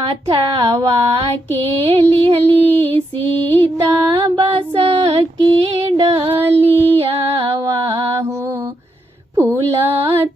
हाथावा के लिहली सीता बस के डलियावा हो फूला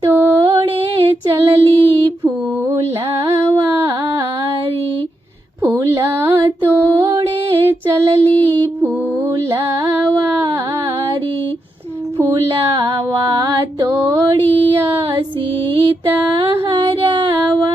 तोड़े चलली फूलावारी फूला तोड़े चलली फूलावारी फूलावा तोड़िया सीता हरावा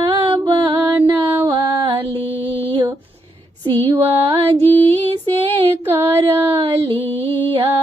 बनवाली हो शिवाजी से कर लिया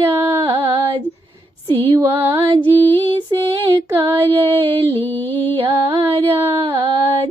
राज शिवाजी से कर लिया राज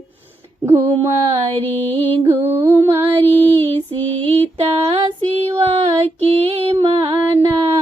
घुमारी घुमारी सीता शिवा के मानावाली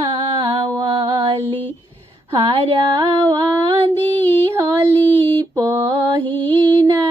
हरावा दिहली पहिनाय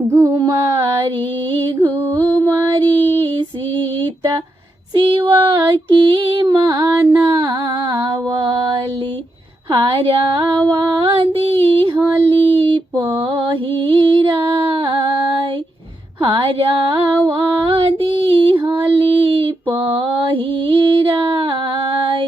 घुमारी घुमारी सीता शिवा की मानावाली हरावा दिहली पहिराय हरावा दिहली पहिराय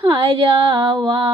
हरावा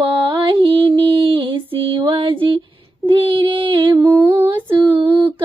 पहिनी शिवाजी धीरे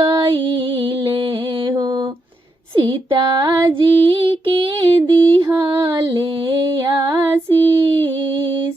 मुसुकाइले हो सीताजी के दिहले आशीष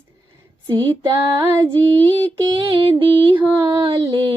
सीताजी के दिहले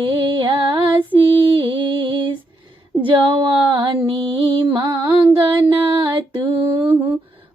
आशीष जवानी मांगना तू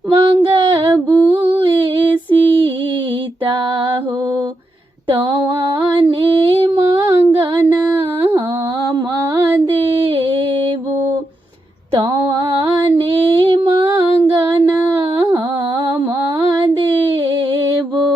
मंगबुए सीता हो तवाने मांगना हम देबो तवाने मांगना हम देबो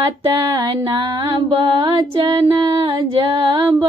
आता ना बचना जब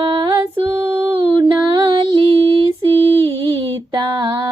सुनली सीता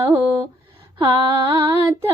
हो हाथ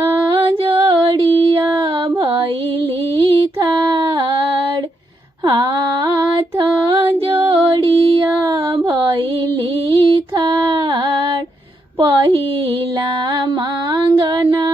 जोड़िया भैली खाड़ हाथ जोड़िया भैली खाड़ पहिला मांगना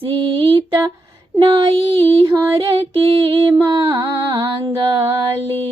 सीता नैहर के मांगली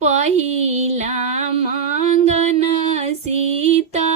पहिला मांगना सीता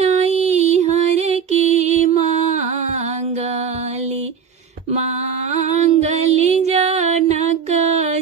नैहर के मांगली मांगली जनक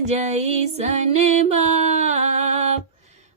जैसन बाप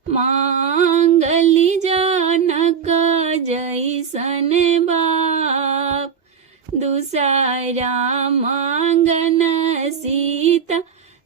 मांगली जनक जैसन बाप दूसरा मांगना सीता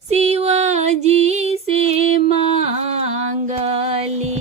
शिवाजी से मांगली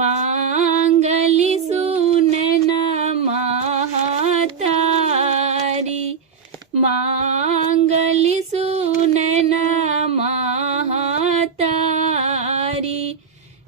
मांगली सुनना महातारी मांगली सुनना महातारी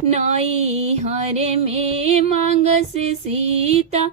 नैहर में मांगस सीता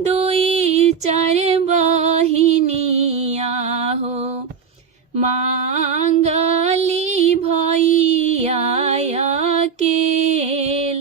दोई चार बहिनिया हो मांगली भैया अकेल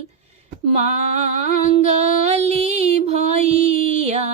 मांगली भैया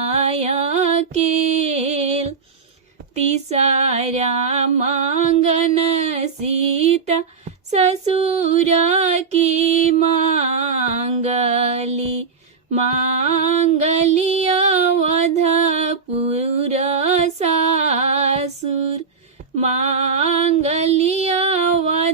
अकेल तीसरा मांगन सीता ससुरा की मांगली मांगली अवधपुर सासुर मांगली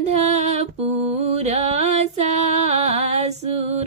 अवधपुर सासुर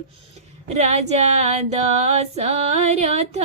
राजा दशरथ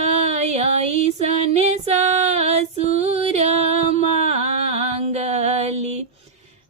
ऐसन ससुर मांगली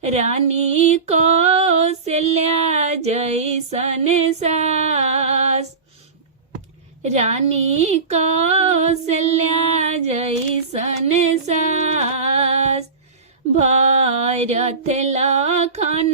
रानी कौशल्या जैसन सास रानी कौशल्या जैसन सास भरत लखन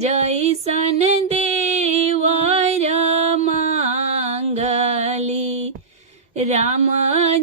जैसन देवर मांगली राम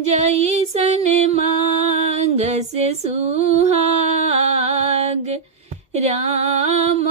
जैसन मांग से सुहाग राम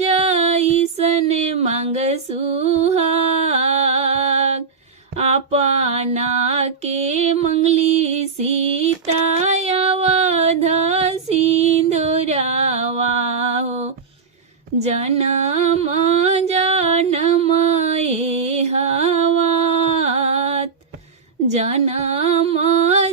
जैसन सने मांग सुहाग आपना के मंगली सीता अवध सिंधुरावा हो जन्म जन्म हवात जन्म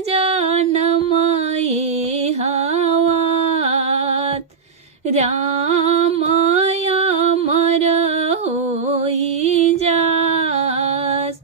जन्म हवात राम अमर होई जास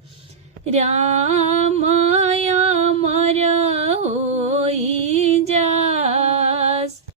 राम